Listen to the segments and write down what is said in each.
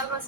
अस्सलाम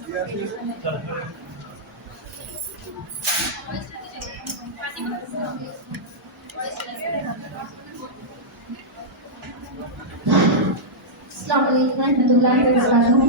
वालेकुम रहमतुल्लाहि व बरकातहू।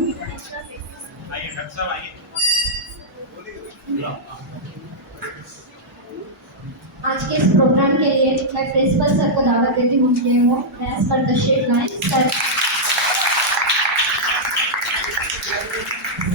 आज के इस प्रोग्राम के लिए मैं प्रिंसिपल सर को दावत देती हूँ कि वो डैश पर तशरीफ लाएं।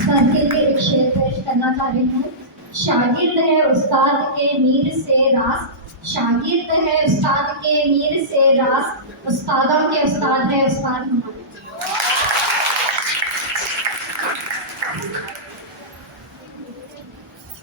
सर के लिए एक शेर पेश करना चाह रही हूँ। शागिर्द है उस्ताद के मीर से रास, शागिर्द है उस्ताद के मीर से रास, उस्तादों के उस्ताद है उस्ताद हमारे।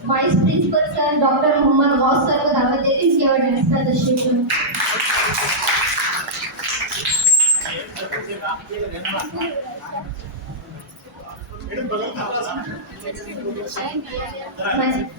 Vice principal sir doctor Mohammad Gaus sir को दावत देती हूँ कि वो डैश पर तशरीफ लाएं।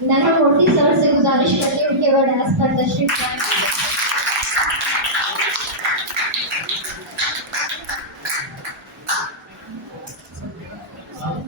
मैं मोटी सर से गुजारिश करती हूँ कि वो डैश पर तशरीफ लाएं।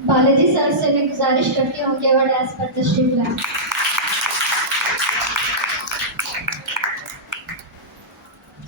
बालाजी सर से मैं गुजारिश करती हूँ कि वो डैश पर तशरीफ लाएं।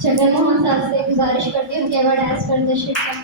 जगन मोहन सर से गुजारिश करती हूँ कि वो डैश पर तशरीफ लाएं।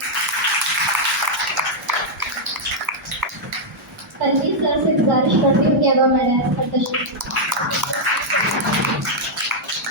तनवीर सर से गुजारिश करती हूँ कि वो डैश पर तशरीफ लाएं।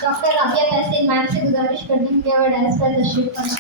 डॉक्टर राबिया तहसीन मैम से गुजारिश करती हूँ कि वो डैश पर तशरीफ लाएं।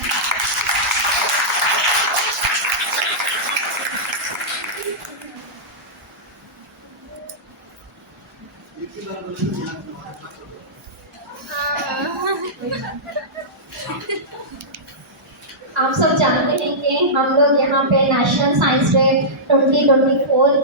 आप सब जानते हैं कि हम लोग यहाँ पे नेशनल साइंस डे 2024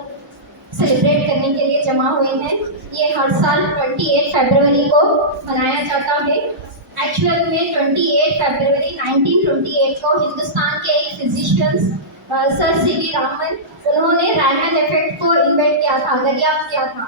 सेलिब्रेट करने के लिए जमा हुए हैं। ये हर साल 28 फरवरी को मनाया जाता है। एक्चुअल में 28 फरवरी 1928 को हिंदुस्तान के एक फिजिशियंस सर सीवी रामन, उन्होंने रैमन इफेक्ट को इन्वेंट किया था, दरियाफ्त किया था।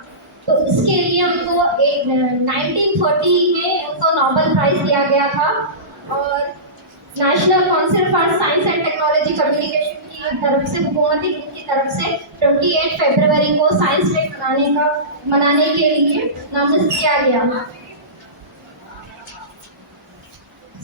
तो इसके लिए उनको 1940 में उनको नोबेल प्राइज दिया गया था। और national council for science and technology communication की तरफ से, हुकूमती की तरफ से 28 फरवरी को साइंस डे मनाने के लिए नामजद किया गया।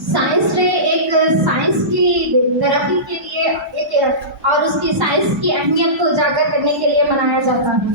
साइंस डे एक साइंस की तरक्की के लिए एक और उसकी साइंस की अहमियत को उजागर करने के लिए मनाया जाता है।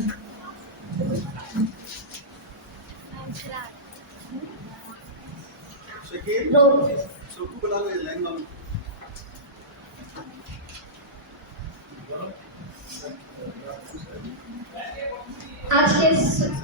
आज के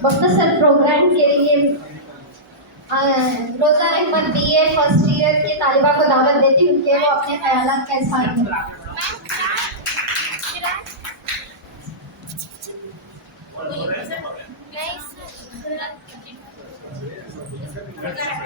मुख्तसर प्रोग्राम के लिए रोजा रहमत BA फर्स्ट ईयर की तालिबा को दावत देती हूँ कि वो अपने ख्यालात का इज़हार करें।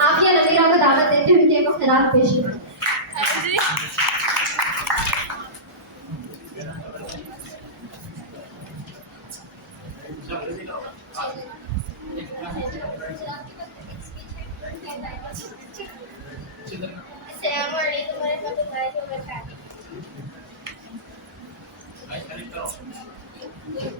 आफिया नज़ीरा को दावत देती हूँ कि वो खिरात पेश करें।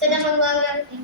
सदक़ल्लाहुल अज़ीम।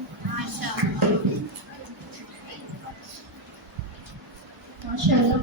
माशाल्लाह।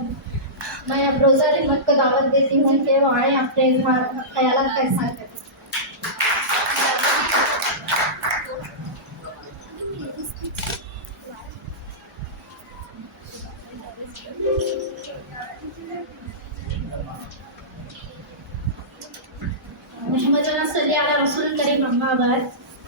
मैं अब रोज़ा रहमत को दावत देती हूँ कि वो आए अपने ख्यालात का इज़हार करें।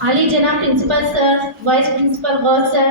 आली जनाब प्रिंसिपल सर, वाइस प्रिंसिपल गौर सर,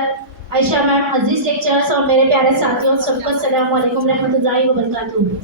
आयशा मैम, अजीज लेक्चरर्स और मेरे प्यारे साथियों, सबको अस्सलाम वालेकुम रहमतुल्लाहि व बरकातुहू।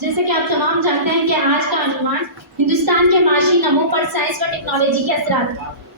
जैसे कि आप तमाम जानते हैं कि आज का अनुमान हिंदुस्तान के माशी नमो पर साइंस व टेक्नोलॉजी के असरात।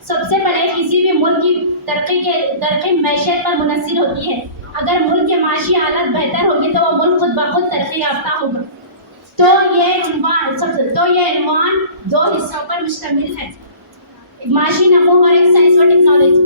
सबसे पहले किसी भी मुल्क की तरक्की मैशत पर मुनसिर होती है। अगर मुल्क के माशी हालत बेहतर होगी तो वह मुल्क खुद ब खुद तरक्की याफ्ता होगा। तो ये उन्वान दो हिस्सों पर मुश्तमिल है, माशी नमो और एक साइंस व टेक्नोलॉजी।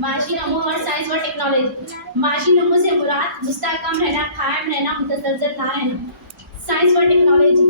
माशी नमो और साइंस व टेक्नोलॉजी। माशी नमो से मुराद मुस्तहकम रहना, कायम रहना, मुतसलसल ना रहना। साइंस व टेक्नोलॉजी।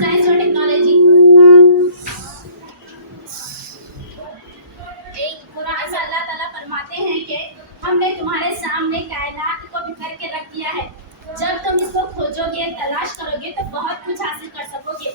साइंस व टेक्नोलॉजी अल्लाह ताला फरमाते हैं कि हमने तुम्हारे सामने कायनात को बिखर के रख दिया है। जब तुम इसको खोजोगे, तलाश करोगे तो बहुत कुछ हासिल कर सकोगे।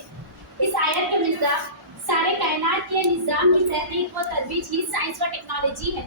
इस आयत के मिज़ाज सारे कायनात के निज़ाम की तहकीक व तजवीज़ ही साइंस व टेक्नोलॉजी है।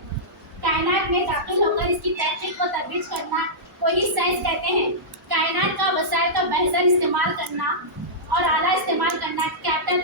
कायनात में दाखिल होकर इसकी तहकीक व तजवीज़ करना को ही साइंस कहते हैं। कायनात का वसाइल का बेहतर इस्तेमाल करना और आला इस्तेमाल करना कैपिटल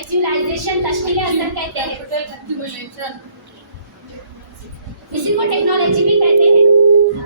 एक्चुअलाइजेशन तश्कील अंदर कहते हैं। इसी को टेक्नोलॉजी भी कहते हैं।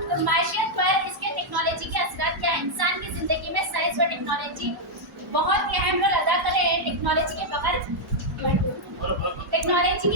तो माशियत पर इसके टेक्नोलॉजी के असरात क्या है? इंसान की ज़िंदगी में साइंस व टेक्नोलॉजी बहुत ही अहम रोल अदा कर रहे हैं। टेक्नोलॉजी के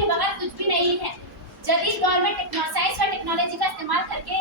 बगैर कुछ भी नहीं है। जदीद दौर में साइंस व टेक्नोलॉजी का इस्तेमाल करके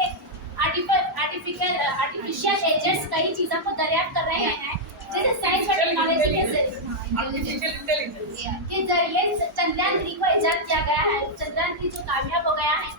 आर्टिफिशियल एजेंट्स कई चीज़ों को दरियाफ्त कर रहे हैं, जैसे साइंस व टेक्नोलॉजी के जरिए चंद्रयान 3 को इजाद किया गया है। चंद्रयान 3 जो कामयाब हो गया है।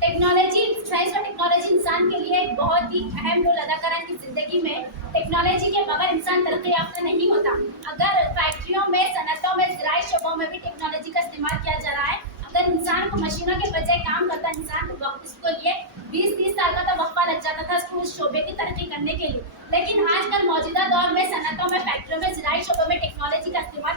टेक्नोलॉजी, साइंस और टेक्नोलॉजी इंसान के लिए एक बहुत ही अहम रोल अदा कर रहा है कि जिंदगी में टेक्नोलॉजी के बगैर इंसान तरक्की याफ्ता नहीं होता। अगर फैक्ट्रियों में, सनतों में, ज़राई शोबों में भी टेक्नोलॉजी का इस्तेमाल किया जा रहा है। अगर इंसान को मशीनों के बजाय काम करता इंसान को वक्त इसको लिए 20-30 साल का तो वक्फा लग जाता था उस शोबे की तरक्की करने के लिए। लेकिन आजकल मौजूदा दौर में सनतों में, फैक्ट्रियों में, ज़राई शोबों में टेक्नोलॉजी का इस्तेमाल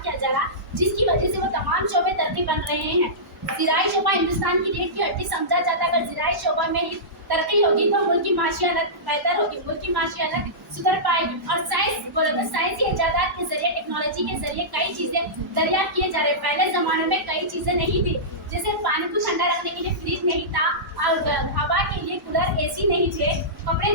किया जा रहा है, जिसकी वजह से वो तमाम शोबे तरक्की बन रहे हैं। ज़राई शोबा हिंदुस्तान की रीढ़ की हड्डी समझा जाता है। अगर ज़राई शोबा में ही तरक्की होगी तो मुल्क की माशी हालत बेहतर होगी, मुल्क की माशी हालत सुधर पाएगी। और साइंसी इजादात के जरिए, टेक्नोलॉजी के जरिए कई चीज़ें दरियाफ्त किए जा रहे हैं। पहले ज़माने में कई चीज़ें नहीं थी, जैसे पानी को ठंडा रखने के लिए फ्रिज नहीं था, और हवा के लिए कूलर, एसी नहीं थे, कपड़े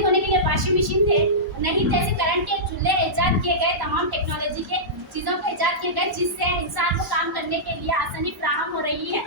धोने के लिए वॉशिंग मशीन थे नहीं, जैसे करंट के चूल्हे इजाद किए गए, तमाम टेक्नोलॉजी के चीज़ों को इजाद किए गए, जिससे इंसान को काम करने के लिए आसानी फराहम हो रही है।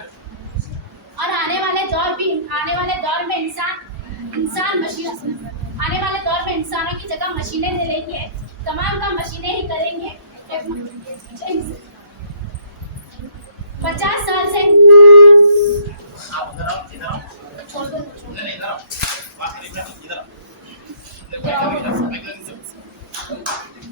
और आने वाले दौर में इंसानों की जगह मशीनें ले लेंगे, तमाम काम मशीनें ही करेंगे। 50 साल से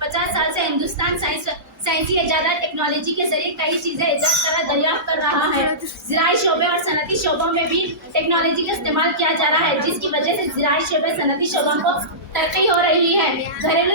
50 साल से हिंदुस्तान साइंसी इजादात टेक्नोलॉजी के जरिए कई चीज़ें इजाद दरियाफ्त कर रहा है। ज़राई शोबे और सनती शोबों में भी टेक्नोलॉजी का इस्तेमाल किया जा रहा है, जिसकी वजह से ज़राई शोबे, सनती शोबों को तरक्की हो रही है। घरेलू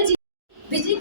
बिजली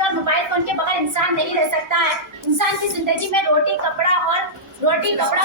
और मोबाइल फ़ोन के बगैर इंसान नहीं रह सकता है। इंसान की ज़िंदगी में रोटी कपड़ा और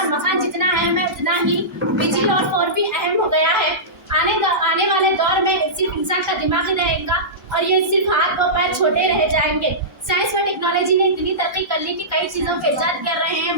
मकान जितना अहम है, उतना ही बिजली और फ़ोन भी अहम हो गया है। आने वाले दौर में सिर्फ इंसान का दिमाग ही रहेगा और ये सिर्फ हाथ व पैर छोटे रह जाएंगे। साइंस और टेक्नोलॉजी ने इतनी तरक्की कर ली कि कई चीज़ों के इजाद कर रहे हैं।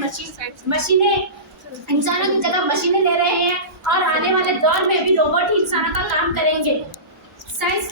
मशीनें इंसानों की जगह मशीनें ले रहे हैं, और आने वाले दौर में भी रोबोट ही इंसानों का काम करेंगे। साइंस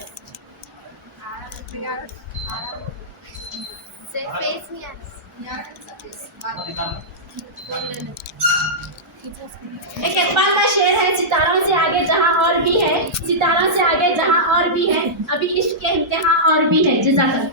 एक इकबाल का शेर है, सितारों से आगे जहां और भी है, सितारों से आगे जहां और भी है, अभी इश्क के इम्तिहान और भी है। जज़ाकल्लाह।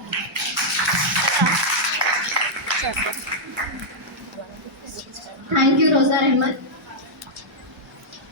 Maqsooda Ahmed.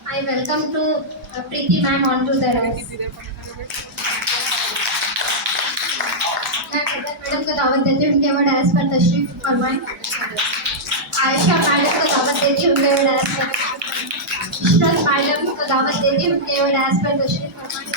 I welcome to Preeti ma'am onto the dais. मैं मैडम को दावत देती हूँ कि वो डैश पर तशरीफ फरमाएं। आयशा मैडम को दावत देती हूँ कि वो डैश पर इशरत मैडम को दावत देती हूँ कि वो डैश पर तशरीफ फरमाएं।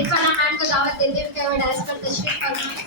इरफाना मैम को दावत देती हूँ कि वो डैश पर तशरीफ फरमाएं।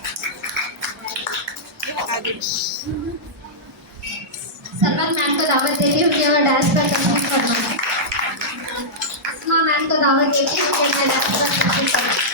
सरवन मैम को दावत देती हूँ कि वो डैश पर तशरीफ फरमाएं। अस्मा मैम को दावत देती हूँ कि वो डैश पर तशरीफ फरमाएं।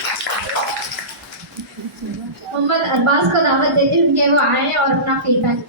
मोहम्मद अरबाज को दावत देती हूँ कि वो आए और अपना feedback.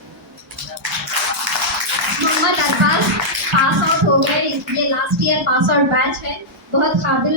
Mohammad Arbaz pass out हो गए, ये last year pass out batch है, बहुत काबिल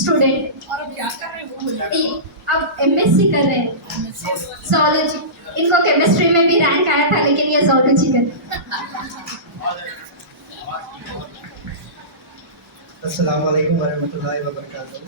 स्टूडेंट। और अब क्या कर रहे हैं वो बोलिए। अब एमएससी कर रहे हैं zoology। इनको केमिस्ट्री में भी रैंक आया था, लेकिन ये zoology कर रहे हैं। Assalamu alaikum warahmatullahi wabarakatuh.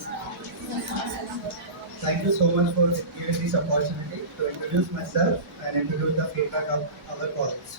Thank you so much for giving this opportunity to introduce myself and introduce the feedback of our college.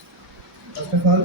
First of all,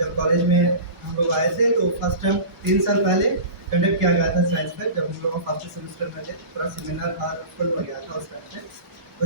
जब कॉलेज में हम लोग आए थे तो फर्स्ट टाइम 3 साल पहले कंडक्ट किया गया था साइंस फेयर, जब हम लोग फर्स्ट सेमेस्टर में थे, पूरा सेमिनार हॉल फुल हो गया था उस टाइम पे।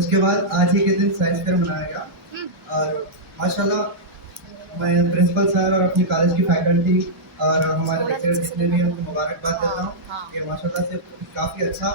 उसके बाद आज ही के दिन साइंस फेयर मनाया गया और माशाल्लाह मैं प्रिंसिपल सर और अपनी कॉलेज की फैकल्टी और हमारे लेक्चरर जितने भी हैं उनको मुबारकबाद देता हूँ कि माशाल्लाह से काफ़ी अच्छा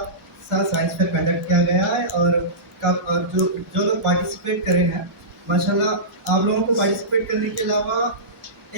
सा साइंस फेयर कंडक्ट किया गया है। और जो लोग पार्टिसिपेट करे हैं माशाल्लाह, आप लोगों को पार्टिसिपेट करने के अलावा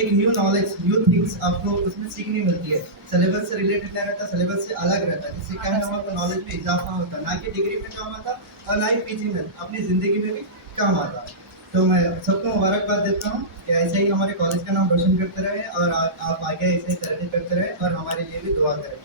एक न्यू नॉलेज, न्यू थिंग्स आपको उसमें सीखने मिलती है। सिलेबस से रिलेटेड नहीं रहता, सिलेबस से अलग रहता है, जिससे क्या है हमारे नॉलेज में इजाफा होता है, ना कि डिग्री में काम आता और ना ही पीजी में, अपनी ज़िंदगी में भी काम आता है। तो मैं सबको मुबारकबाद देता हूँ कि ऐसे ही हमारे कॉलेज का नाम रोशन करते रहें और आप आगे ऐसे ही तरक्की करते रहें और हमारे लिए भी दुआ करें।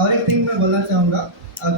और एक थिंग मैं बोलना चाहूँगा, अब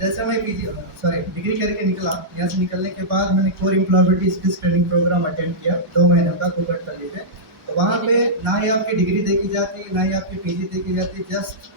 जैसे मैं डिग्री करके निकला, यहाँ से निकलने के बाद मैंने core employability skills training program attend किया 2 महीने का कुकट कॉलेज में। तो वहाँ पे ना ही आपकी डिग्री देखी जाती, ना ही आपकी पीजी देखी जाती, जस्ट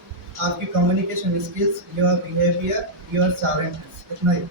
आपकी communication skills, your behaviour, your talents, इतना ही।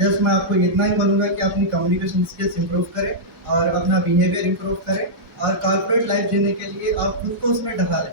जस्ट मैं आपको इतना ही बोलूँगा कि अपनी कम्युनिकेशन स्किल्स इंप्रूव करें और अपना बिहेवियर इंप्रूव करें और कॉर्पोरेट लाइफ जीने के लिए आप खुद को उसमें ढालें।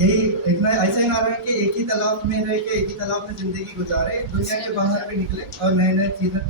यही इतना, ऐसा ही ना रहे कि एक ही तालाब में रह के एक ही तालाब में ज़िंदगी गुजारे, दुनिया के बाहर भी निकले और नए नए चीज़ें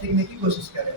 सीखने की कोशिश करें।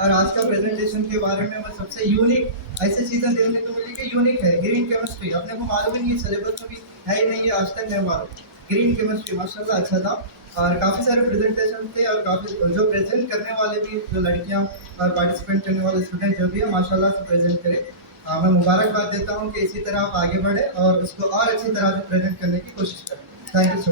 और आज का प्रेजेंटेशन के बारे में मैं सबसे यूनिक ऐसी चीज़ें देखने को मिली कि यूनिक है ग्रीन केमिस्ट्री। अपने को मालूम ही नहीं, सिलेबस में भी है ही नहीं है, आज तक नहीं मालूम। ग्रीन केमिस्ट्री माशाल्लाह अच्छा था और काफ़ी सारे प्रेजेंटेशन थे और काफ़ी जो प्रेजेंट करने वाले भी, जो लड़कियाँ और पार्टिसिपेंट करने वाले स्टूडेंट जो भी है माशाल्लाह से प्रेजेंट करें। मैं मुबारकबाद देता हूँ कि इसी तरह आप आगे बढ़े और उसको और अच्छी तरह से प्रेजेंट करने की कोशिश करें। Thank you so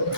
much.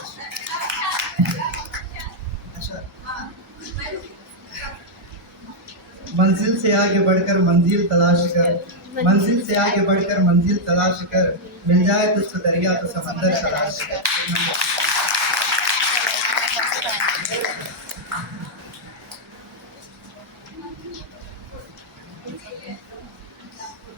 अच्छा, मंजिल से आगे बढ़कर मंजिल तलाश कर, मंजिल से आगे बढ़कर मंजिल तलाश कर, मिल जाए तुझको दरिया तो समंदर तलाश कर।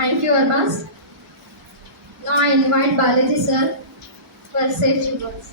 Thank you, Arbaz. Now I invite Balaji sir for safe words.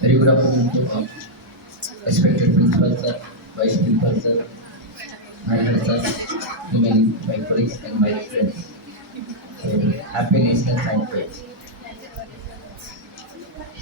Very good afternoon to all. Respected principal sir, vice principal sir, my head sir, to my colleagues and my friends. So, happy National Science Day.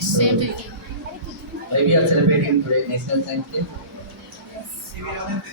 So, why we are celebrating today National Science Day?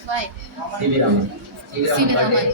Why? C.V. Raman. C.V. Raman.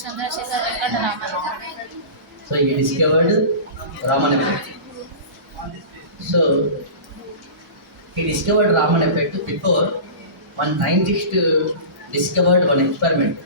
Chandrasekhar Venkata Raman. So he discovered Raman effect. So he discovered Raman effect before one scientist discovered one experiment.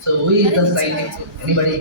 So who is the scientist? Anybody?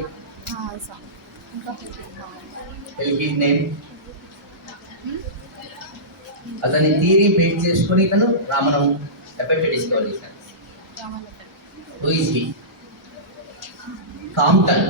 Tell his name. అతని theory base చేసుకొని తను Raman effect discover చేశాడు. Who is he? Compton.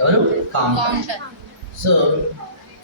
ఎవరు? Compton. So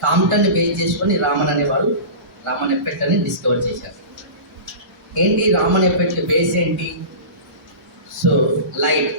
Compton base చేసుకొని రామన్ అనేవాడు Raman effect అని discover చేశారు. ఏంటి రామన్ ఎఫెక్ట్ బేస్ ఏంటి? So light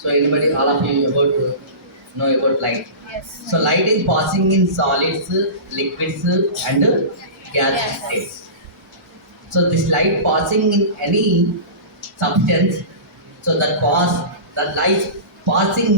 So anybody, all of you know about light. Yes. So light is passing in solids, liquids, and gas Yes. states. So this light passing in any substance, so that light passing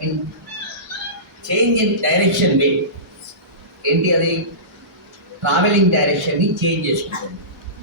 in change in direction way. ఏంటి అది travelling డైరెక్షన్ని change చేసుకుంటుంది.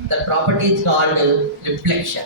That property is called reflection.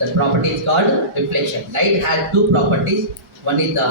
That property is called reflection. Light has two properties. One is the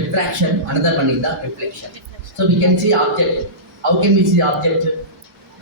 refraction, another one is the reflection. So we can see object. How can we see object?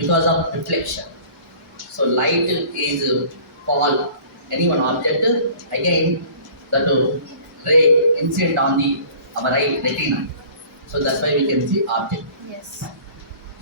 Because of reflection. So light is fall any one object, again that ray incident on the our eye retina. So that's why we can see object. Yes.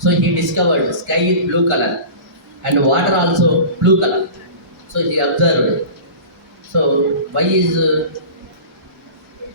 So he discovered sky is blue color and water also blue color. So he observed. So why is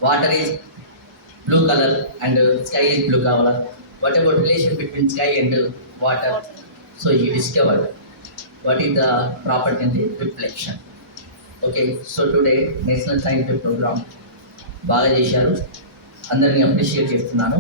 water is blue color and sky is blue color? What about relation between sky and water? So he discovered what is the property in the reflection. Okay, so today national science program బాగా చేశారు, అందరినీ appreciate చేస్తున్నాను.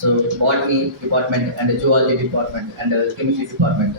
So botany department and zoology department and chemistry department,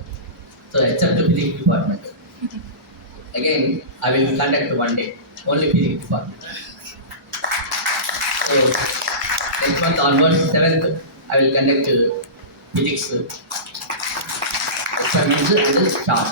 so except physics department. Again I will conduct one day only physics department. So next month onwards 7th I will conduct physics experiments and start.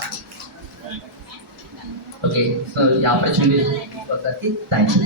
Okay, so the opportunity for that. Thank you.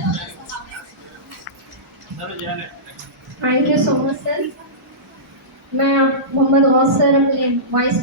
Thank you so much sir. मैं आप Mohammad Gaus sir अपने vice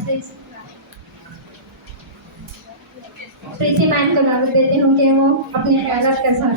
प्रीति ma'am को दावत देती हूँ कि वो अपने ख्यालात के साथ.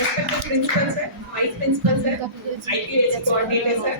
Respected principal sir, vice principal sir, IQAC coordinator sir,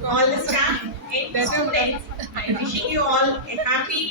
to all the staff and the students, I'm wishing you all a happy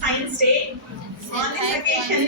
Science Day. On this occasion,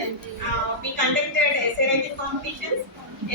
we conducted essay writing competitions,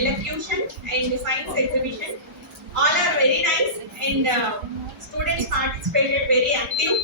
elocution and science exhibition. All are very nice and students participated very active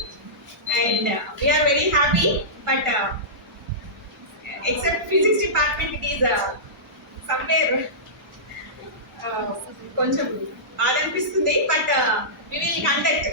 and we are very happy. But except physics department, it is somewhere కొంచెం బాధ అనిపిస్తుంది. But we will conduct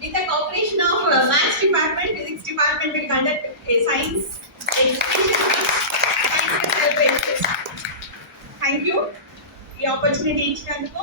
with the cooperation of maths department, physics department will conduct a science exhibition. Thank you ఈ opportunity ఇచ్చినందుకు.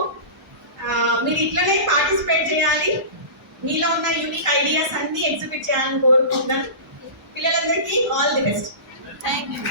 మీరు ఇట్లనే participate చేయాలి, మీలో ఉన్న యూనిక్ ఐడియాస్ అన్ని ఎగ్జిబిట్ చేయాలని కోరుకుంటున్నాను. పిల్లలందరికీ all the best. Thank you.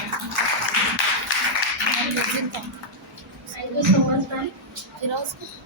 Thank you so much, ma'am.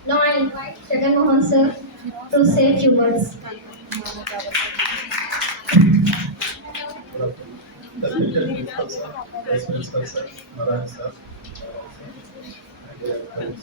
Now I invite Jagan Mohan sir to say few words. The future principal sir, vice principal sir, Maharaj sir, and their friends.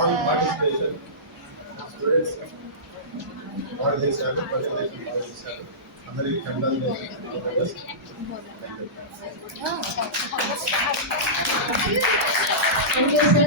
On participation, students, all this have participation, all this have. అందరికీ candle Thank you sir.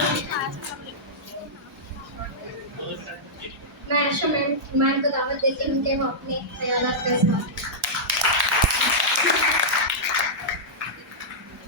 मैं आशा ma'am को दावत देती हूँ कि वो अपने ख्यालात के साथ.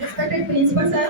Respected principal sir,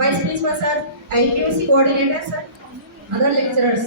vice principal sir, IQAC coordinator sir, other lecturers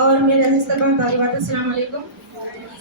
और मेरे अजीज तलबा तालिबात, अस्सलाम वालेकुम,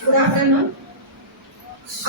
गुड आफ्टरनून.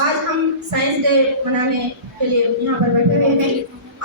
आज हम साइंस डे मनाने के लिए यहाँ पर बैठे हुए हैं.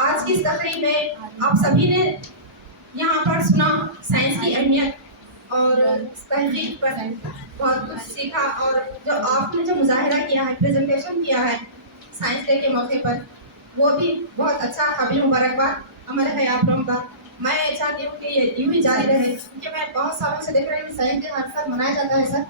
आज की इस तकरीब में आप सभी ने यहाँ पर सुना साइंस की अहमियत और तहजीब पर बहुत कुछ सीखा और जो आपने जो मुजाहिरा किया है, प्रेजेंटेशन किया है साइंस डे के मौके पर, वो भी बहुत अच्छा. काबिल मुबारकबाद हमारे है आप लोगों का. मैं चाहती हूँ कि ये यूँ ही जारी रहे, क्योंकि मैं बहुत सालों से देख रही हूँ साइंस डे हर साल मनाया जाता है सर,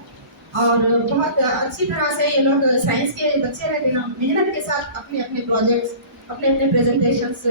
और बहुत अच्छी तरह से ये लोग साइंस के बच्चे रहते हैं ना, मेहनत के साथ अपने अपने प्रोजेक्ट्स, अपने अपने प्रेजेंटेशंस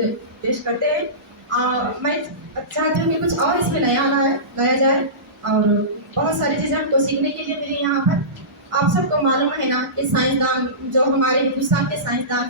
पेश करते हैं. मैं चाहती हूँ कि कुछ और इसमें नया लाया जाए और बहुत सारी चीज़ें हमको सीखने के लिए मिली यहाँ पर. आप सबको मालूम है ना कि साइंसदान जो हमारे हिंदुस्तान के साइंसदान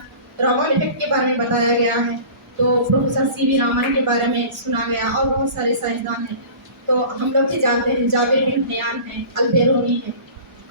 रॉमन इफेक्ट के बारे में बताया गया है, तो प्रोफेसर C.V. रामन के बारे में सुना गया और बहुत सारे साइंसदान हैं. तो हम लोग भी जानते हैं, जाबिर बिन हयान हैं, अलबेरूनी हैं,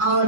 और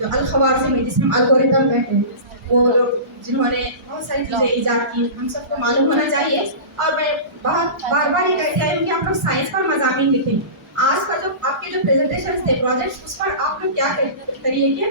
जो अल खवारिज़म है जिसे हम एल्गोरिथम कहते हैं, वो लोग जिन्होंने बहुत सारी चीज़ें ईजाद की, हम सबको मालूम होना चाहिए। और मैं बहुत बार ये कहती आई हूँ कि आप लोग साइंस पर मज़ामीन लिखें। आज का जो आपके जो प्रेजेंटेशन थे प्रोजेक्ट्स, उस पर आप लोग क्या करिए कि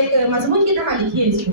एक मजमून की तरह लिखिए, इसको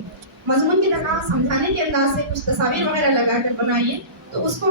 मजमून की तरह समझाने के अंदाज से कुछ तस्वीर वगैरह लगा कर बनाइए। तो उसको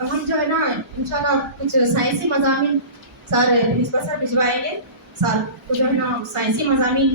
हम जो है ना इंशाल्लाह कुछ साइंसी मज़ामीन सर प्रिंसिपल सर भिजवाएंगे। सर को जो है ना साइंसी मज़ामीन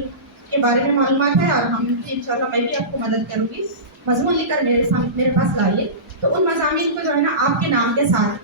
के बारे में मालूमात है, और हम भी इंशाल्लाह मैं भी आपको मदद करूँगी। मजमून लिखकर मेरे पास लाइए, तो उन मज़ामीन को जो है ना आपके नाम के साथ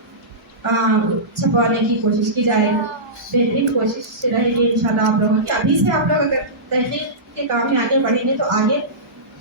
छपवाने की कोशिश की जाएगी। बेहतरीन कोशिश रहेगी इंशाल्लाह आप लोगों की। अभी से आप लोग अगर तहकीक के काम में आगे बढ़ेंगे तो आगे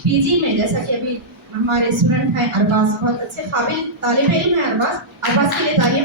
पीजी में, जैसा कि अभी हमारे स्टूडेंट हैं अरबाज, बहुत अच्छे काबिल तालिब इल्म है अरबाज के लिए तालीम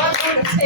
बहुत अच्छे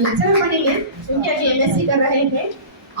लेक्चरर बनेंगे, क्योंकि अभी MSc कर रहे थे।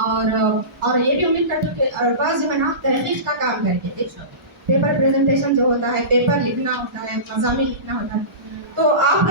और ये भी उम्मीद करती हूँ कि अरबाज जो है ना तहकीक का काम करके पेपर प्रेजेंटेशन जो होता है, पेपर लिखना होता है, मज़ामीन लिखना होता है, तो आप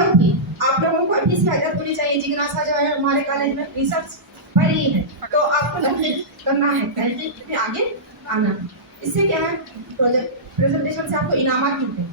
लोगों को अभी से आदत होनी चाहिए। जिज्ञासा जो है हमारे कॉलेज में रिसर्च पर ही है, तो आपको तहकीक करना है, तहकीक में आगे आना है। इससे क्या है, प्रोजेक्ट प्रेजेंटेशन से आपको इनामात मिलते हैं,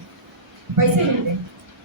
पैसे मिलते हैं।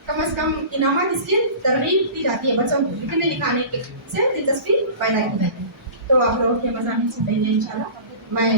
कम से कम इनामात इसलिए तरगीब दी जाती है बच्चों को लिखने लिखाने के से दिलचस्पी पैदा की जाती है। तो आप लोगों के मज़ामीन से पहले इंशाल्लाह मैं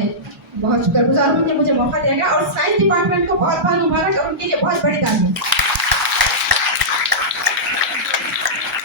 बहुत शुक्रगुजार हूँ कि मुझे मौका दिया गया, और साइंस डिपार्टमेंट को बहुत बहुत मुबारक और उनके लिए बहुत बड़ी तारीफ।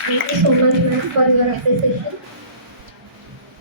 Thank you so much, ma'am, for your appreciation.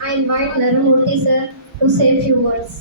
I invite Naramurthy sir to say few words.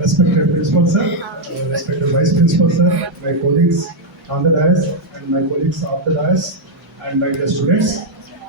Respected Principal Sir, respected Vice Principal Sir, my colleagues on the dais and my colleagues off the dais, and my dear students.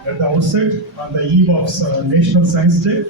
At the outset, on the eve of National Science Day,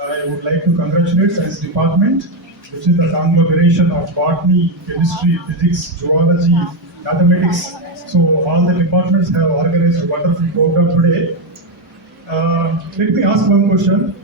I would like to congratulate Science Department, which is the conglomeration of botany, chemistry, physics, zoology, mathematics. So all the departments have organized a wonderful program today. Let me ask one question.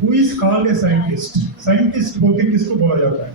Who is called a scientist? Scientist बोल के किसको बोला जाता है?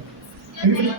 Okay,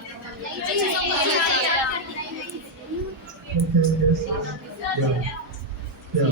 yes, yeah, yeah.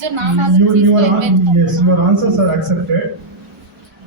जो नाम आता है उसकी explain Yes, your answers are accepted.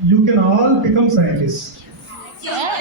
You can all become scientists. Yeah,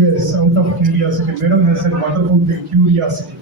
yes, out of curiosity. Madam has said wonderful thing, curiosity.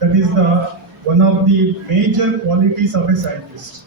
That is the one of the major qualities of a scientist.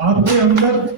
आपके अंदर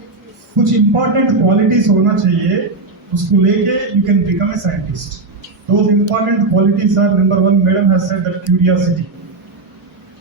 कुछ important qualities होना चाहिए, उसको लेके you can become a scientist. Those important qualities are: number one, Madam has said that curiosity.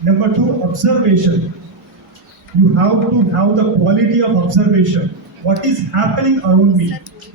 Number two, observation. You have to have the quality of observation. What is happening around me?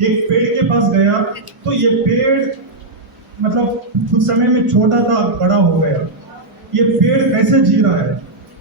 एक पेड़ के पास गया तो ये पेड़ मतलब कुछ समय में छोटा था, बड़ा हो गया। ये पेड़ कैसे जी रहा है,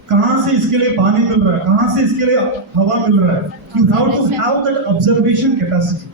कहाँ से इसके लिए पानी मिल रहा है, कहाँ से इसके लिए हवा मिल रहा है। You have to have that observation capacity.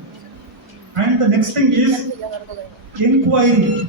And the next thing is inquiry.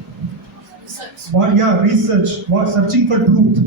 What, yeah, research, what, searching for truth.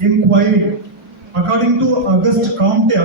Inquiry. According to Auguste Comte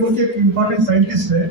बोल के एक important scientist है,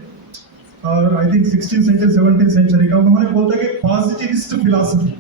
और I think 16th century 17th century का, उन्होंने बोलता है कि positivist philosophy.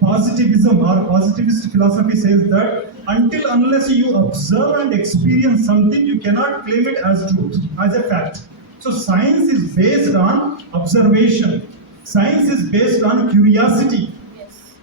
Positivism or positivist philosophy says that until unless you observe and experience something, you cannot claim it as truth, as a fact. So science is based on observation. Science is based on curiosity.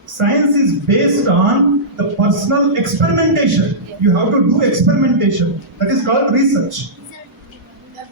Science is based on the personal experimentation. You have to do experimentation. That is called research.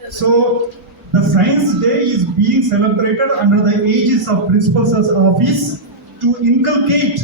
So the Science Day is being celebrated under the aegis of Principal Sir's office to inculcate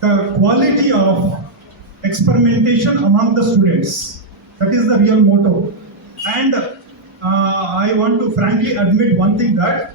the quality of experimentation among the students. That is the real motto. And I want to frankly admit one thing, that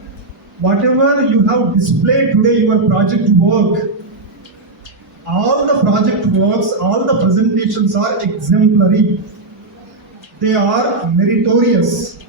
whatever you have displayed today, your project work, all the project works, all the presentations are exemplary. They are meritorious.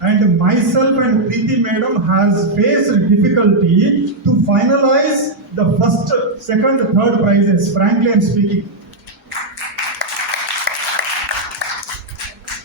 And myself and Preeti Madam has faced difficulty to finalize the first, second, third prizes, frankly I'm speaking.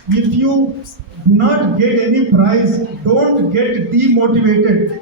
If you do not get any prize, don't get demotivated,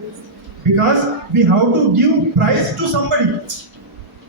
because we have to give prize to somebody.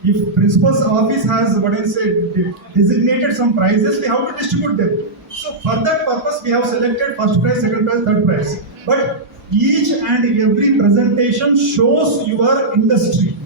If principal's office has what I say designated some prizes, we have to distribute them. So for that purpose, we have selected first prize, second prize, third prize. But each and every presentation shows your industry,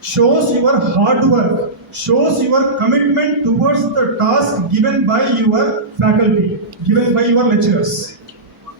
shows your hard work, shows your commitment towards the task given by your faculty, given by your lecturers.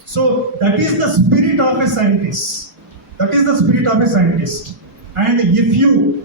So that is the spirit of a scientist. That is the spirit of a scientist. And if you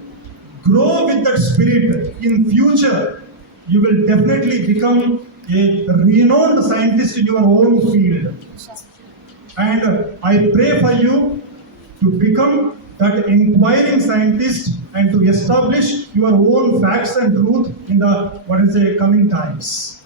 grow with that spirit in future, you will definitely become a renowned scientist in your own field. And I pray for you to become that inquiring scientist and to establish your own facts and truth in the coming times.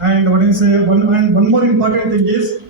And one more important thing is,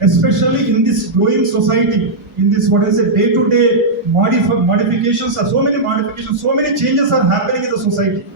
especially in this growing society, in this day-to-day modifications, are so many modifications, so many changes are happening in the society,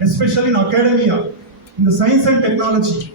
especially in academia, in the science and technology.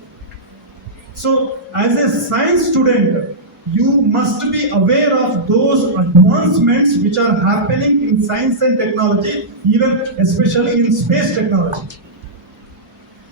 So as a science student, you must be aware of those advancements which are happening in science and technology, even especially in space technology.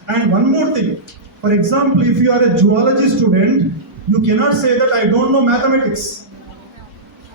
And one more thing, for example, if you are a zoology student, you cannot say that I don't know mathematics.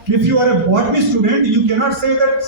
If you are a botany student, you cannot say that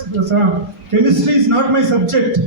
chemistry is not my subject.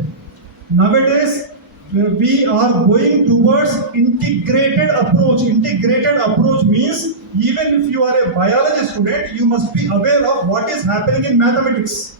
Nowadays, we are going towards integrated approach. Integrated approach means even if you are a biology student, you must be aware of what is happening in mathematics.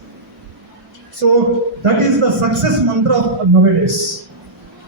So that is the success mantra of nowadays.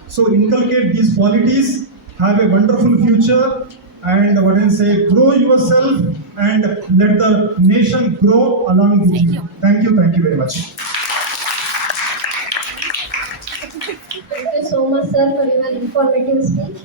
So inculcate these qualities, have a wonderful future, and grow yourself and let the nation grow along with you. Thank you very much. Thank you so much, sir, for your informative speech.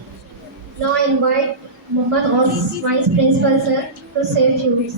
Now I invite Muhammad Aus, Vice Principal, sir, to say a few words.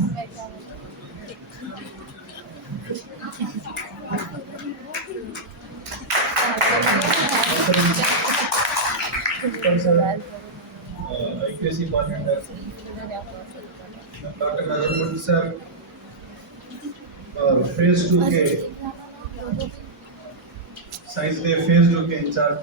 IQAC coordinator, Dr. Nagarmurthy sir, और phase 2 के science day phase 2 के in charge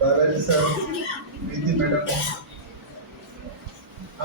Balaji sir, प्रीति madam,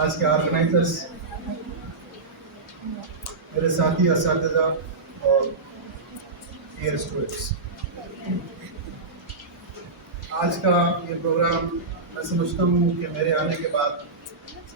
आज के organisers, मेरे साथी असातिज़ा और dear students, आज का ये प्रोग्राम मैं समझता हूँ कि मेरे आने के बाद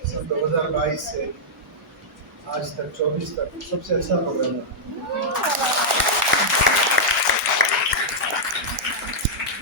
सन 2022 से आज तक 24 तक सबसे अच्छा प्रोग्राम है।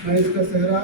मैं इसका सेहरा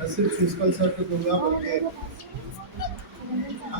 न सिर्फ प्रिंसिपल सर को दूंगा, बल्कि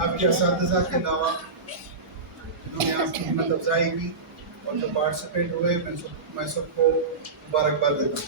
आपके असातिज़ा के अलावा उन्होंने आपकी हिम्मत अफजाई की और जो पार्टिसिपेट हुए, मैं सबको मुबारकबाद देता हूँ।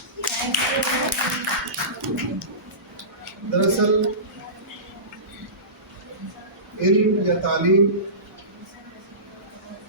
दरअसल इल्म या तालीम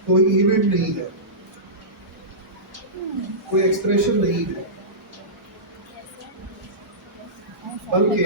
कोई इवेंट नहीं है, कोई एक्सप्रेशन नहीं है, बल्कि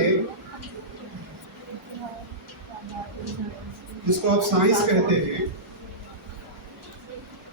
जिसको आप साइंस कहते हैं,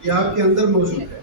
ये आपके अंदर मौजूद है।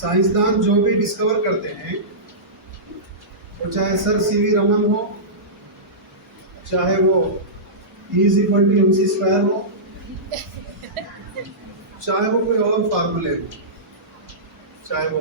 साइंसदान जो भी डिस्कवर करते हैं, वो चाहे सर सीवी रमन हो, चाहे वो E=mc² हो, चाहे वो कोई और फार्मूले हो, चाहे वो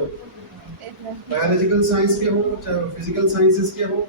बायोलॉजिकल साइंस के हो, चाहे वो फिजिकल साइंसेस के हो,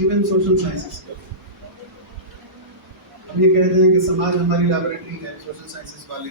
इवन सोशल साइंसेस के हो। हम ये कहते हैं कि समाज हमारी लैबोरेटरी है, सोशल साइंसेस वाले,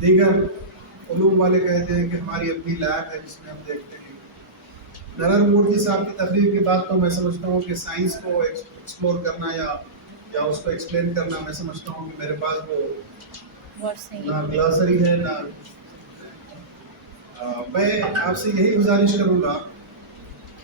दीगर उलूम वाले कहते हैं कि हमारी अपनी लैब है जिसमें हम देखते हैं। नरमूर्ति साहब की तकरीर के बाद तो मैं समझता हूँ कि साइंस को एक्सप्लोर करना या उसको एक्सप्लेन करना, मैं समझता हूँ कि मेरे पास वो ना ग्लॉसरी है ना। मैं आपसे यही गुजारिश करूँगा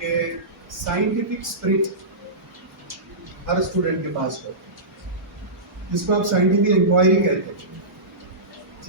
कि साइंटिफिक स्पिरिट हर स्टूडेंट के पास हो, जिसको आप साइंटिफिक इंक्वायरी कहते हैं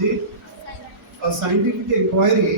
जी। और साइंटिफिक इंक्वायरी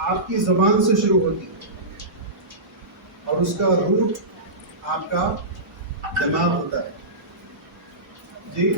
आपकी ज़बान से शुरू होती है और उसका रूट आपका दिमाग होता है। जी,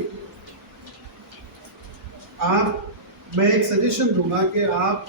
मैं एक सजेशन दूंगा कि आप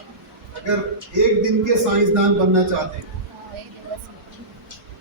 अगर एक दिन के साइंसदान बनना चाहते हैं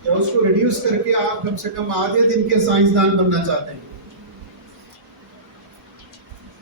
या उसको रिड्यूस करके आप कम से कम आधे दिन के साइंसदान बनना चाहते हैं,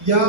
या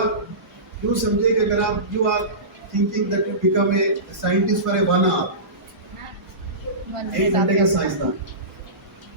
यूँ समझे कि अगर आप you are thinking that you become a scientist for a 1 hour, 1 घंटे का साइंसदान,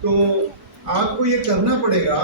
तो आपको ये करना पड़ेगा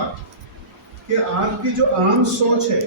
कि आपकी जो आम सोच है,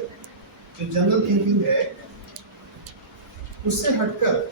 जो जनरल थिंकिंग है, उससे हटकर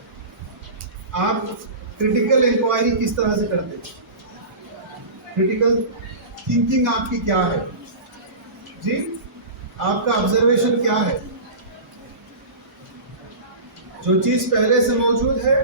आप क्रिटिकल इंक्वायरी किस तरह से करते हैं, क्रिटिकल थिंकिंग आपकी क्या है, जी, आपका ऑब्जर्वेशन क्या है। जो चीज पहले से मौजूद है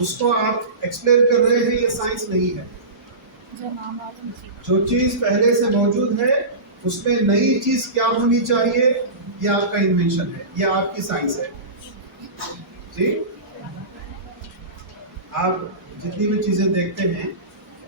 उसको आप एक्सप्लेन कर रहे हैं, ये साइंस नहीं है। जो चीज पहले से मौजूद है उसमें नई चीज क्या होनी चाहिए, ये आपका इन्वेंशन है, ये आपकी साइंस है। जी, आप जितनी भी चीजें देखते हैं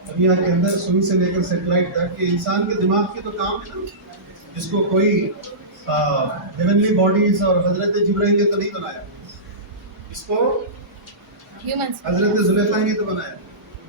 दुनिया के अंदर, सुई से लेकर सैटेलाइट तक, कि इंसान के दिमाग की तो काम है ना, जिसको कोई हेवनली बॉडीज और हजरत जिब्राइल ने तो नहीं बनाया, इसको हजरत जुलेखा ने तो बनाया।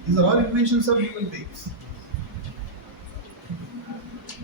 These are all inventions of human beings.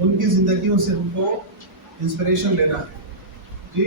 उनकी जिंदगियों से हमको इंस्पिरेशन लेना है। जी,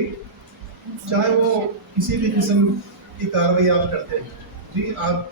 चाहे वो किसी भी किस्म की कार्रवाई आप करते हैं, जी, आप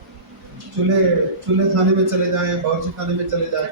चूल्हे खाने में चले जाएं, बावर्ची खाने में चले जाएं,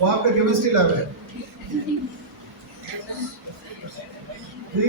वो आपका केमिस्ट्री लैब है। जी,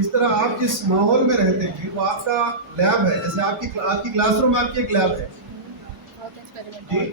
इस तरह आप जिस माहौल में रहते हैं वो आपका लैब है। जैसे आपकी क्लासरूम आपकी एक लैब है। जी,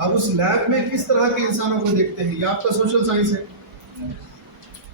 आप उस लैब में किस तरह के इंसानों को देखते हैं, ये आपका सोशल साइंस है।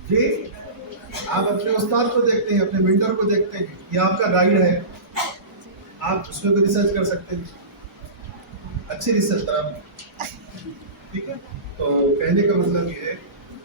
जी, आप अपने उस्ताद को देखते हैं, अपने मेंटर को देखते हैं, ये आपका गाइड है, आप उसमें भी रिसर्च कर सकते हैं, अच्छी रिसर्च तरह। ठीक है, तो कहने का मतलब ये है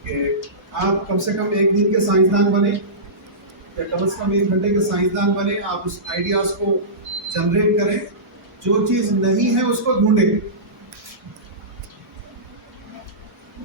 कि आप कम से कम एक दिन के साइंसदान बने या कम से कम 1 घंटे के साइंसदान बने। आप उस आइडियाज को जनरेट करें, जो चीज नहीं है उसको ढूंढें।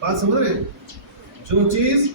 बात समझ रहे हैं? जो चीज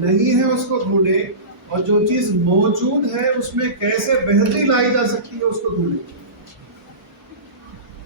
नहीं है उसको ढूंढें, और जो चीज मौजूद है उसमें कैसे बेहतरी लाई जा सकती है उसको ढूंढें।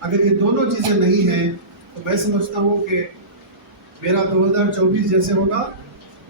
अगर ये दोनों चीजें नहीं हैं तो मैं समझता हूँ कि मेरा 2024 जैसे होगा,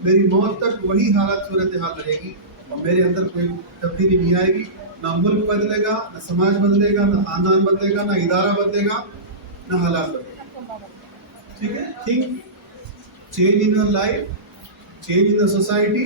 मेरी मौत तक वही हालत सूरत हाल रहेगी और मेरे अंदर कोई तब्दीली नहीं आएगी। ना मुल्क बदलेगा, ना समाज बदलेगा, ना खानदान बदलेगा, ना इदारा बदलेगा, ना हालात बदलेगा। ठीक है, think change in your life, change in the society,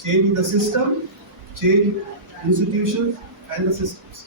change in the system, change institution and the systems.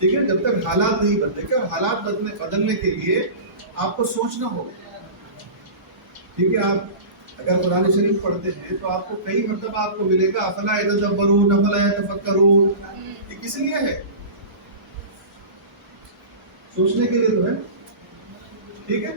ठीक है, जब तक हालात नहीं बदलेंगे, और हालात बदलने के लिए आपको सोचना होगा। ठीक है, आप अगर कुरान शरीफ पढ़ते हैं तो आपको कई मतलब आपको मिलेगा अफला यतदब्बरून अफला यतफक्करून, ये किस लिए है? सोचने के लिए तो है। ठीक है,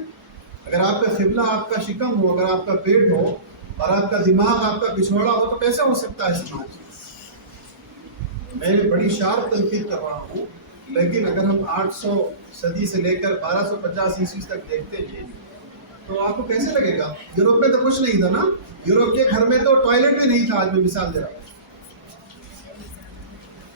अगर आपका किबला आपका शिकम हो, अगर आपका पेट हो और आपका दिमाग आपका पिछवाड़ा हो, तो कैसे हो सकता है समाज? मैं बड़ी शार्प तनकीद कर रहा हूँ, लेकिन अगर हम 800 सदी से लेकर 1250 ईस्वी तक देखते हैं तो आपको कैसे लगेगा? यूरोप में तो कुछ नहीं था ना, यूरोप के घर में तो टॉयलेट भी नहीं था। आज मैं मिसाल दे रहा हूँ।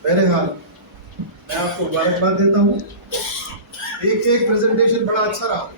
बहरहाल मैं आपको मुबारकबाद देता हूँ, एक प्रेजेंटेशन बड़ा अच्छा रहा,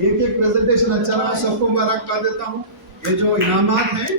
एक प्रेजेंटेशन अच्छा रहा, सबको मुबारकबाद देता हूँ। ये जो इनामात हैं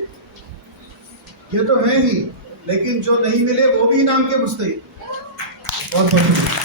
ये तो है ही, लेकिन जो नहीं मिले वो भी इनाम के मुस्तहिक। बहुत बहुत शुक्रिया।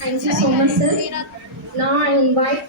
Thank you so much, sir. Now I invite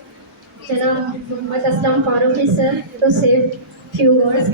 Janab Muhammad Aslam Faruqi sir to say few words.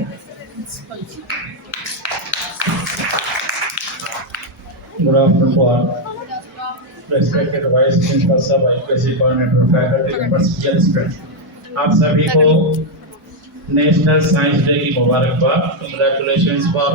Good afternoon to all. Respected Vice Principal Sir, IPSC Coordinator, Faculty members, dear students. आप सभी को national science day की मुबारकबाद। Congratulations for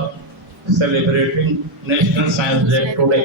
celebrating National Science Day today.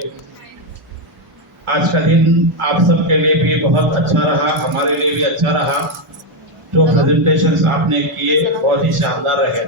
आज का दिन आप सबके लिए भी बहुत अच्छा रहा, हमारे लिए भी अच्छा रहा। जो प्रेजेंटेशंस आपने किए बहुत ही शानदार रहे।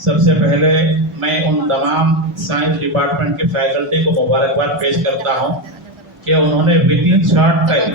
सबसे पहले मैं उन तमाम साइंस डिपार्टमेंट के फैकल्टी को मुबारकबाद पेश करता हूं कि उन्होंने विद इन शॉर्ट टाइम,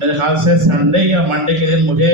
मेरे ख्याल से संडे या मंडे के दिन मुझे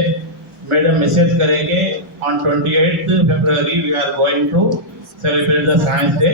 मैडम मैसेज करेंगे on 28 February we are going to celebrate the science day.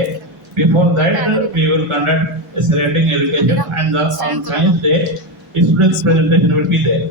Before that, we will conduct a rating education and the on science day, students presentation will be there.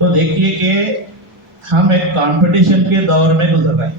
तो देखिए कि हम एक competition के दौर में गुजर रहे हैं।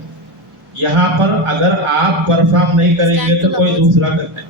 यहाँ पर अगर आप परफॉर्म नहीं करेंगे तो कोई दूसरा करता है।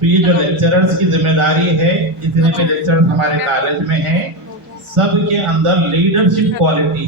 तो ये जो लेक्चरर्स की जिम्मेदारी है, जितने भी लेक्चरर्स हमारे कॉलेज में हैं, सबके अंदर लीडरशिप क्वालिटी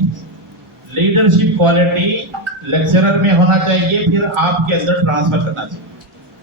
लेक्चरर में होना चाहिए, फिर आपके अंदर ट्रांसफर करना चाहिए।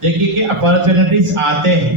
देखिए कि अपॉर्चुनिटीज आते हैं,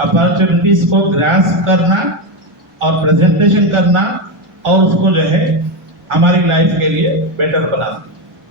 अपॉर्चुनिटीज को ग्रास्प करना और प्रेजेंटेशन करना और उसको जो है हमारी लाइफ के लिए बेटर बनाना।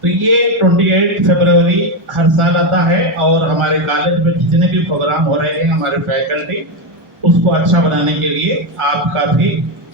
तो ये 28 फरवरी हर साल आता है और हमारे कॉलेज में जितने भी प्रोग्राम हो रहे हैं हमारे फैकल्टी उसको अच्छा बनाने के लिए आपका भी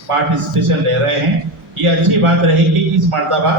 पार्टिसिपेशन ले रहे हैं। ये अच्छी बात रहेगी। इस मर्तबा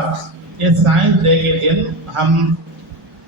ये साइंस डे के दिन हम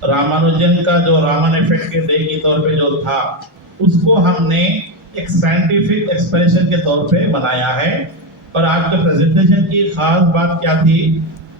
रामानुजन का जो रामन इफेक्ट के डे के तौर पे जो था उसको हमने एक साइंटिफिक एक्सप्रेशन के तौर पे बनाया है। और आज के प्रेजेंटेशन की खास बात क्या थी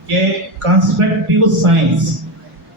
कि कंस्ट्रक्टिव साइंस,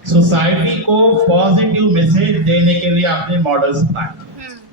सोसाइटी को पॉजिटिव मैसेज देने के लिए आपने मॉडल्स बनाए।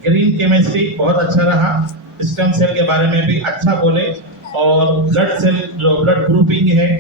ग्रीन केमिस्ट्री बहुत अच्छा रहा, स्टेम सेल के बारे में भी अच्छा बोले और ब्लड सेल जो ब्लड ग्रुपिंग है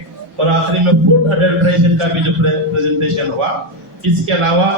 और आखिरी में फूड अडल्ट्रेशन का भी जो प्रेजेंटेशन हुआ। इसके अलावा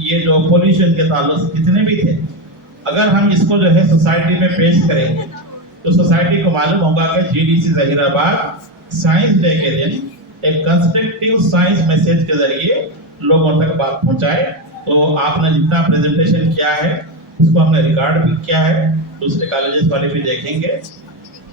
ये जो पोल्यूशन के ताल्लुक जितने भी थे, अगर हम इसको जो है सोसाइटी में पेश करेंगे तो सोसाइटी को मालूम होगा कि जीडीसी जहीराबाद साइंस डे के दिन एक कंस्ट्रक्टिव साइंस मैसेज के जरिए लोगों तक बात पहुंचाए। तो आपने जितना प्रेजेंटेशन किया है उसको हमने रिकॉर्ड भी किया है, दूसरे कॉलेजेस वाले भी देखेंगे।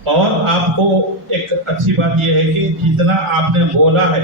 और आपको एक अच्छी बात यह है कि जितना आपने बोला है,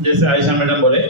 जैसे आयशा मैडम बोले,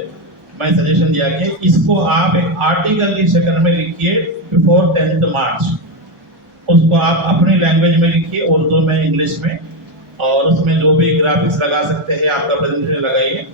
मैं सजेशन दिया कि इसको आप एक आर्टिकल की शक्ल में लिखिए बिफोर 10th मार्च। उसको आप अपनी लैंग्वेज में लिखिए, उर्दू में, इंग्लिश में, और उसमें जो भी ग्राफिक्स लगा सकते हैं आपका प्रेजेंटेशन लगाइए।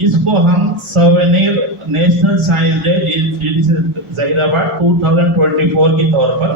इसको हम souvenir national science day GDC Zaheerabad 2024 के तौर पर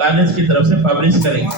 कॉलेज की तरफ से पब्लिश करेंगे,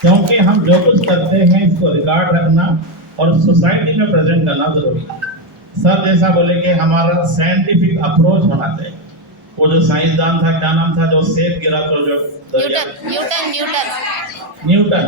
क्योंकि हम जो कुछ करते हैं इसको रिकॉर्ड रखना और सोसाइटी में प्रेजेंट करना जरूरी है। सर जैसा बोले कि हमारा साइंटिफिक अप्रोच होना चाहिए। वो जो साइंसदान था, क्या नाम था, जो सेब गिरा तो जो न्यूटन,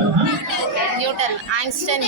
आइंस्टाइन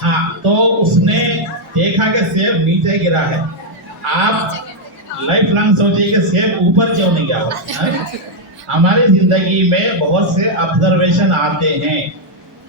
हाँ, तो उसने देखा कि सेब नीचे गिरा है। आप लाइफ लॉन्ग सोचिए कि सेब ऊपर क्यों नहीं गया। हमारी जिंदगी में बहुत से ऑब्जर्वेशन आते हैं,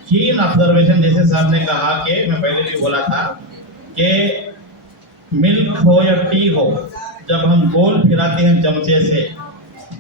कीन ऑब्जर्वेशन। जैसे सर ने कहा कि मैं पहले भी बोला था कि मिल्क हो या टी हो, जब हम गोल फिराते हैं चमचे से,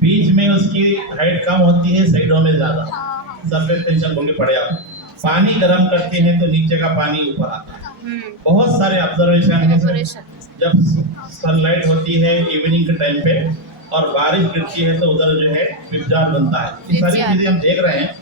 बीच में उसकी हाइट कम होती है, साइडों में ज्यादा। सरफेस टेंशन बोलने पड़े आप। पानी गर्म करते हैं तो नीचे का पानी ऊपर आता है। बहुत सारे ऑब्जर्वेशन है। जब सनलाइट होती है इवनिंग के टाइम पे और बारिश गिरती है तो उधर जो है विपजान बनता है। ये सारी चीजें हम देख रहे हैं।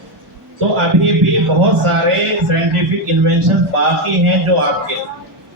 तो अभी भी बहुत सारे साइंटिफिक इन्वेंशन बाकी हैं जो आपके।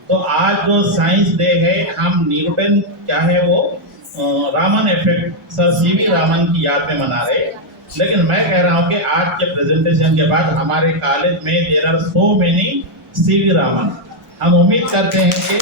तो आज जो साइंस डे है, हम न्यूटन क्या है वो Raman effect, sir CV Raman की याद में मना रहे। लेकिन मैं कह रहा हूँ कि आज के प्रेजेंटेशन के बाद हमारे कॉलेज में there are so many C V Raman. हम उम्मीद करते हैं कि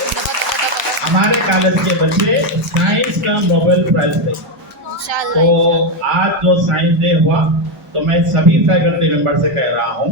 हमारे कॉलेज के बच्चे साइंस का नोबेल प्राइज दें। तो आज जो साइंस डे हुआ, तो मैं सभी फैकल्टी मेंबर से कह रहा हूँ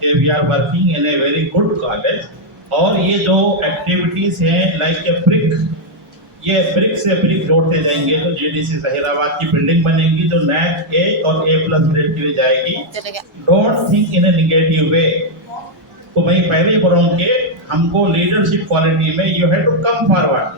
कि we are working in a very good college. और ये जो एक्टिविटीज हैं लाइक ए ब्रिक, ये ब्रिक से ब्रिक जोड़ते जाएंगे तो जीडीसी जहीराबाद की बिल्डिंग बनेगी जो नैक ए और A+ ग्रेड के लिए जाएगी। Don't think in a negative way. तो मैं पहले ही बोल रहा हूँ कि हमको लीडरशिप क्वालिटी में you have to come forward.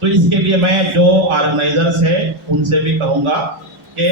तो इसके लिए मैं जो ऑर्गेनाइजर्स है उनसे भी कहूँगा कि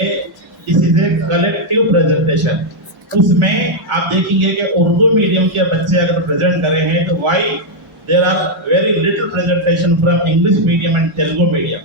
इसी से कलेक्टिव प्रेजेंटेशन, उसमें आप देखेंगे कि उर्दू मीडियम के बच्चे अगर प्रेजेंट करे हैं तो Y there are very little presentation from English medium and Telugu medium.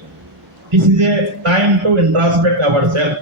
This is a time to introspect ourselves.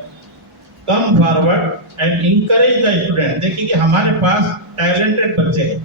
Come forward and encourage the student. देखिए कि हमारे पास टैलेंटेड बच्चे हैं.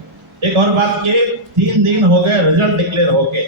एक और बात ये 3 दिन हो गए रिजल्ट डिक्लेयर हो गए.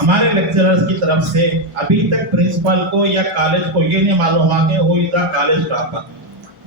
हमारे लेक्चरर्स की तरफ से अभी तक प्रिंसिपल को या कॉलेज को ये नहीं मालूम हुआ कि who is the college topper.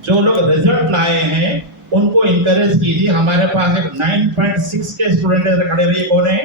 जो लोग रिजल्ट लाए हैं उनको इंकरेज कीजिए. हमारे पास एक 9.6 के स्टूडेंट खड़े रहिए. कौन है?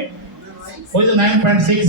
Who is 9.6?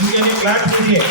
इनके लिए क्लैप कीजिए.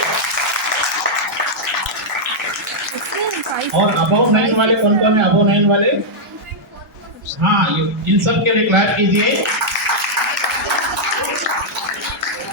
और अबव 9 वाले कौन कौन है? अबव 9 वाले, हाँ, इन सब के लिए क्लैप कीजिए.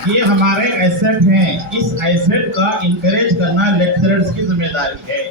ये हमारे एसेट हैं. इस एसेट का इंकरेज करना लेक्चरर्स की जिम्मेदारी है.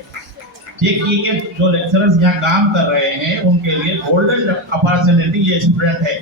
देखिए कि जो लेक्चरर्स यहाँ काम कर रहे हैं उनके लिए गोल्डन अपॉर्चुनिटी ये स्टूडेंट है.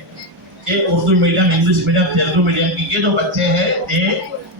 ये Urdu medium, English medium, Telugu medium की ये जो बच्चे हैं they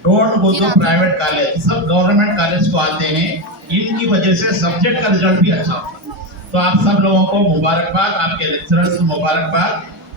don't go to private college, सब गवर्नमेंट कॉलेज को आते हैं. इनकी वजह से सब्जेक्ट का रिजल्ट भी अच्छा होता है. तो आप सब लोगों को मुबारकबाद, आपके लेक्चरर्स को मुबारकबाद.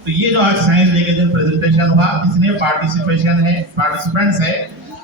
तो ये जो आज साइंस डे के दिन प्रेजेंटेशन हुआ इसमें पार्टिसिपेंट्स है,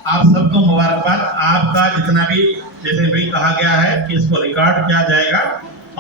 आप सबको मुबारकबाद. आपका जितना भी जैसे भी कहा गया है कि इसको रिकॉर्ड किया जाएगा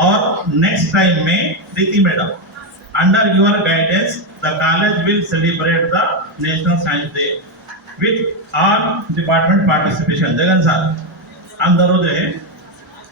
और नेक्स्ट टाइम में Preeti madam under your guidance the college will celebrate the national science day with all department participation. Jagan sir अंदर जो है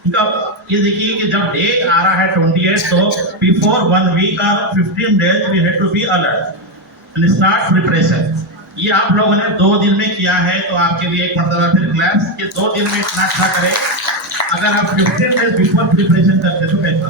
इनका ये देखिए कि जब डे आ रहा है 28, तो बिफोर 1 वीक और 15 days we have to be alert and start preparation. ये आप लोगों ने 2 दिन में किया है तो आपके लिए एक मरतबा फिर क्लास कि 2 दिन में इतना अच्छा करें. अगर आप 15 डेज बिफोर प्रिपरेशन करते तो कैसा?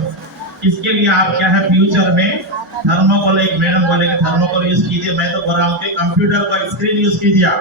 इसके लिए आप क्या है फ्यूचर में थर्मोकोल, एक मैडम बोले कि थर्मोकोल यूज कीजिए. मैं तो बोल रहा हूँ कि कंप्यूटर का स्क्रीन यूज कीजिए.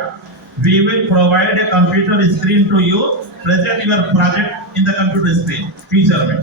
We will provide a computer screen to you, present your project in the computer screen. Future में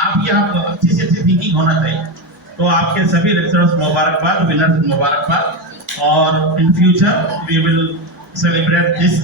आप ये आपको अच्छी से अच्छी थिंकिंग होना चाहिए. तो आपके सभी लेक्चरर्स मुबारकबाद, विनर्स मुबारकबाद. और in future we will celebrate this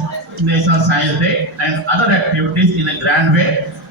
national science day and other activities in a grand way.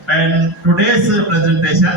And today's presentation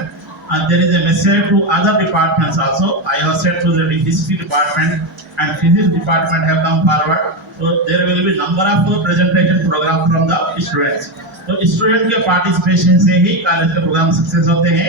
there is a message to other departments also. I have said to the history department and physics department have come forward. So there will be number of presentation program from the students. तो student के participation से ही college के programme success होते हैं.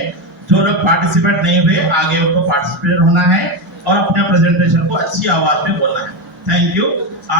जो लोग participate नहीं हुए आगे उनको पार्टिसिपेट होना है और अपने प्रेजेंटेशन को अच्छी आवाज में बोलना है. Thank you.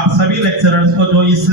आप सभी लेक्चरर्स को जो इस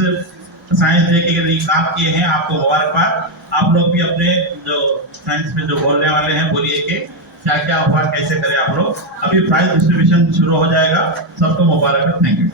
साइंस डे के लिए काम किए हैं आपको मुबारकबाद. आप लोग भी अपने जो साइंस में जो बोलने वाले हैं बोलिए कि क्या क्या हुआ, कैसे करें आप लोग. अभी प्राइज डिस्ट्रीब्यूशन शुरू हो जाएगा. सबको मुबारक. Thank you.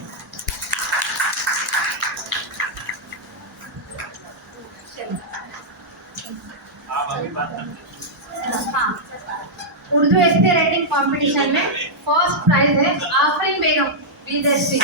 हाँ, उर्दू एस्से राइटिंग कंपटीशन में फर्स्ट प्राइज है आफरीन बेगम विदेशी.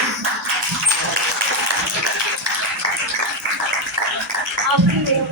आफरीन बेगम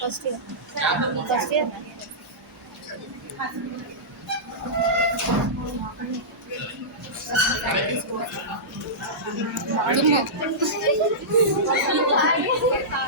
फर्स्ट ईयर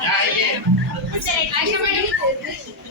क्या है ये?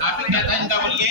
आप क्या था इनका बोलिए.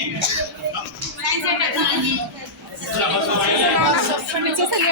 नीचे से ले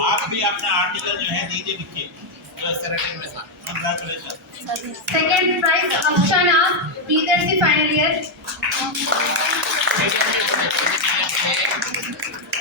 आप भी अपना आर्टिकल जो है दीजिए लिखिए. सेकंड प्राइज अफशाना विदेशी final year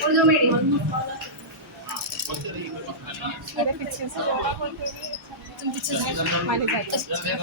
Urdu medium.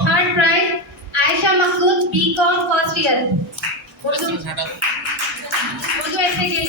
Third prize Ayesha Maqsood B Com first year Urdu essay के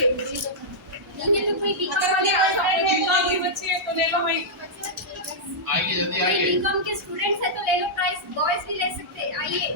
आइए जल्दी आइए. बीकॉम के स्टूडेंट्स है तो ले लो प्राइस. बॉयज भी ले सकते हैं. आइए.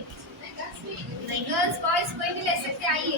गर्ल्स बॉयज कोई भी ले सकते हैं. आइए.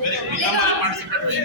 मेरे बीकॉम वाले पार्टिसिपेट हुए.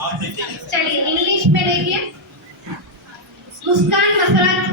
आप देखिए. चलिए इंग्लिश में देखिए. मुस्कान मसरत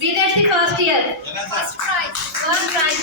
विदेशी first year first prize.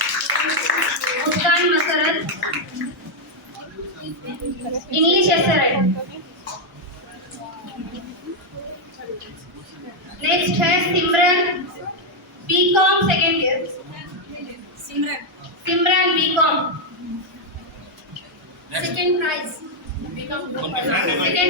Muskan Masrat English essay write. Next है Simran B Com second year Simran B Com second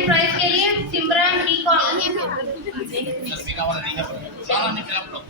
prize के लिए सिमरन बीकॉम।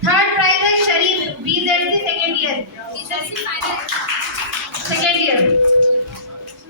थर्ड प्राइज है Sharif BZC second year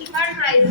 third prize.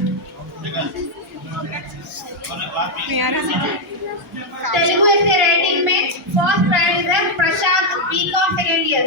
Telugu essay writing में फर्स्ट प्राइज है Prashant B Com second year.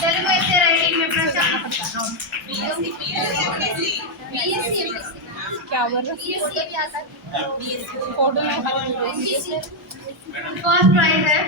Telugu essay writing में प्रशांत क्या बोल रहा फोटो में फर्स्ट प्राइज है।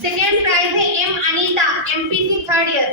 सेकेंड प्राइज है M Anita MPC third year.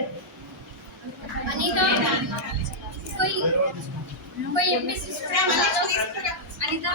Anita कोई एमपीसी अनीता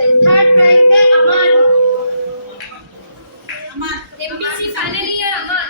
थर्ड प्राइज है Aman MPC final year Aman.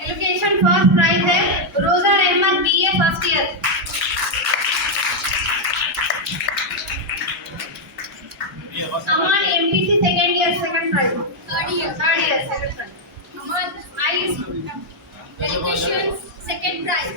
Education first prize है Roja Rahmat BA first year. Aman MPC second year second prize third year second prize. Aman आई एजुकेशन सेकंड प्राइज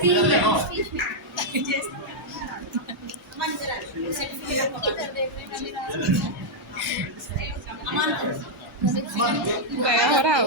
गया हो रहा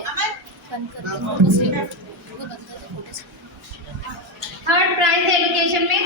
third prize है education में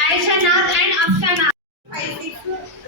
आयशा नाज एंड अफशा नाज।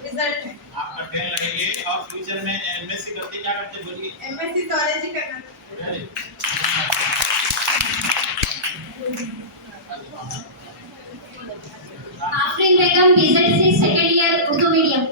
रिजल्ट है आपका 10 लगेंगे और फ्यूचर में एमएससी करते क्या करते बोलिए। एमएससी कॉलेज करना। आफरीन बेगम बीजेडसी सेकेंड ईयर उर्दू मीडियम।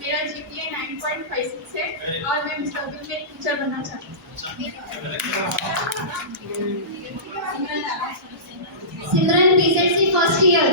मेरा जीपीए 9.56 है और मैं मुस्तकबिल में टीचर बनना चाहती हूँ। सिमरन बीजेडसी फर्स्ट ईयर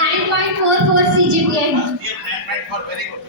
9.44 सीजीपीए है। 9.4 वेरी गुड।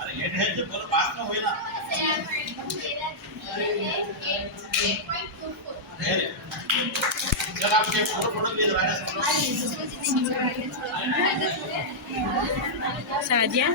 अरे ये है जो बोलो पास में हुए ना। जब आपके फोटो दे रहा है शादिया